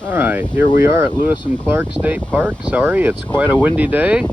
All right, here we are at Lewis and Clark State Park. Sorry, it's quite a windy day.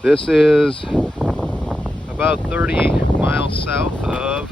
This is about 30 miles south of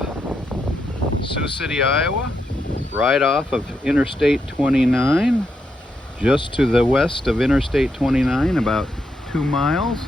Sioux City, Iowa, right off of Interstate 29, just to the west of Interstate 29, about 2 miles.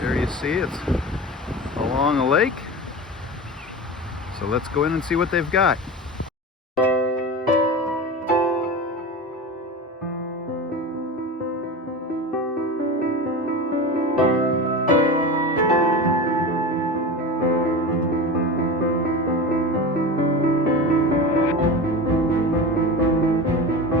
There you see it's along a lake. So let's go in and see what they've got.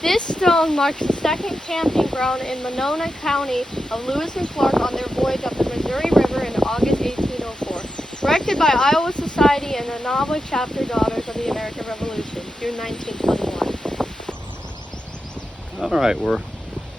This stone marks the second camping ground in Monona County of Lewis and Clark on their voyage up the Missouri River in August 1804. Erected by Iowa Society and Onawa Chapter Daughters of the American Revolution, June 1921. All right, we're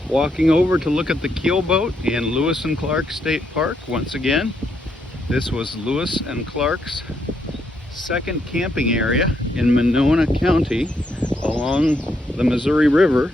walking over to look at the keelboat in Lewis and Clark State Park once again. This was Lewis and Clark's second camping area in Monona County along the Missouri River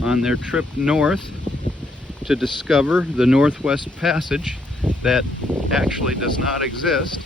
on their trip north to discover the Northwest Passage that actually does not exist.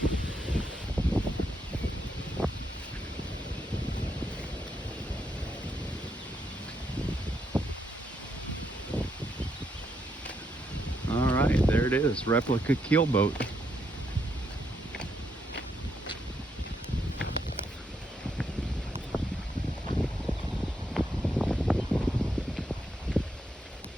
All right, there it is, replica keelboat.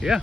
Yeah.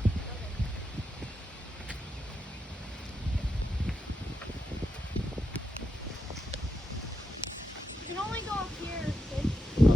You can only go up here.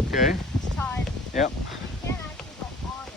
Okay. It's tied. Yep. You can't actually go on it,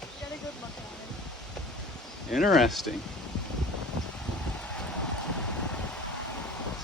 but get a good look at it. Interesting.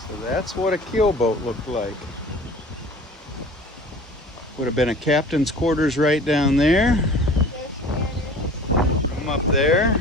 So that's what a keelboat looked like. Would have been a captain's quarters right down there. Room up there.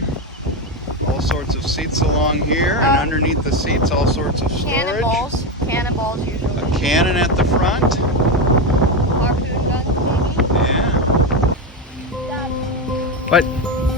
All sorts of seats along here, and underneath the seats all sorts of storage. Cannonballs usually. A cannon at the front. Harpoon guns maybe. Yeah. What? What?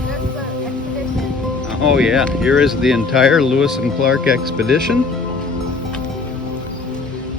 There's the expedition. Oh yeah, here is the entire Lewis and Clark expedition.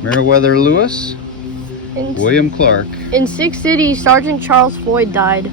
Meriwether Lewis, William Clark. In Sioux City, Sergeant Charles Floyd died.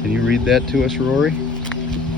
Can you read that to us, Rory?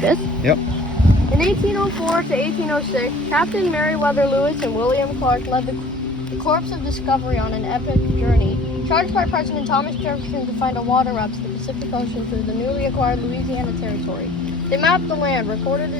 This? Yep. In 1804 to 1806, Captain Meriwether Lewis and William Clark led the Corps of Discovery on an epic journey, charged by President Thomas Jefferson to find a water route to the Pacific Ocean through the newly acquired Louisiana Territory. They mapped the land, recorded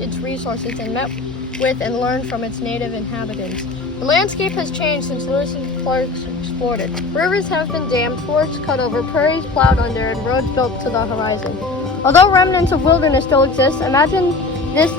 its resources, and met with and learned from its native inhabitants. The landscape has changed since Lewis and Clark explored it. Rivers have been dammed, forests cut over, prairies plowed under, and roads built to the horizon. Although remnants of wilderness still exist, imagine this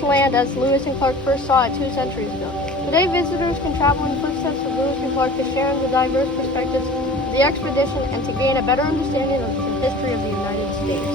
land as Lewis and Clark first saw it 2 centuries ago. Today, visitors can travel in the footsteps of Lewis and Clark to share in the diverse perspectives of the expedition and to gain a better understanding of the history of the United States.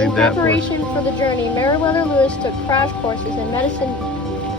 In preparation for the journey, Meriwether Lewis took crash courses in medicine,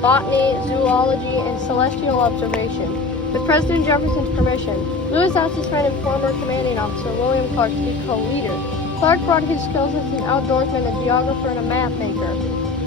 botany, zoology, and celestial observation. With President Jefferson's permission, Lewis asked his friend and former commanding officer William Clark to be co-leader. Clark brought his skills as an outdoorsman, a geographer, and a map maker.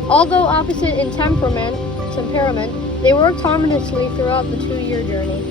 Although opposite in temperament, they worked harmoniously throughout the 2-year journey.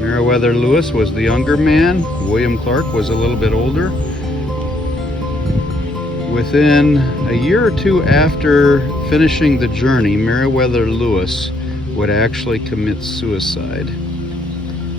Meriwether Lewis was the younger man. William Clark was a little bit older. Within a year or two after finishing the journey, Meriwether Lewis would actually commit suicide.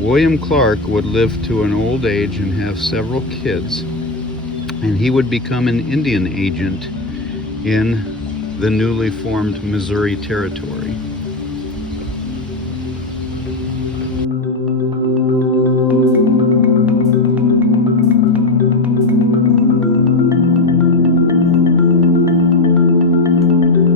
William Clark would live to an old age and have several kids, and he would become an Indian agent in the newly formed Missouri Territory.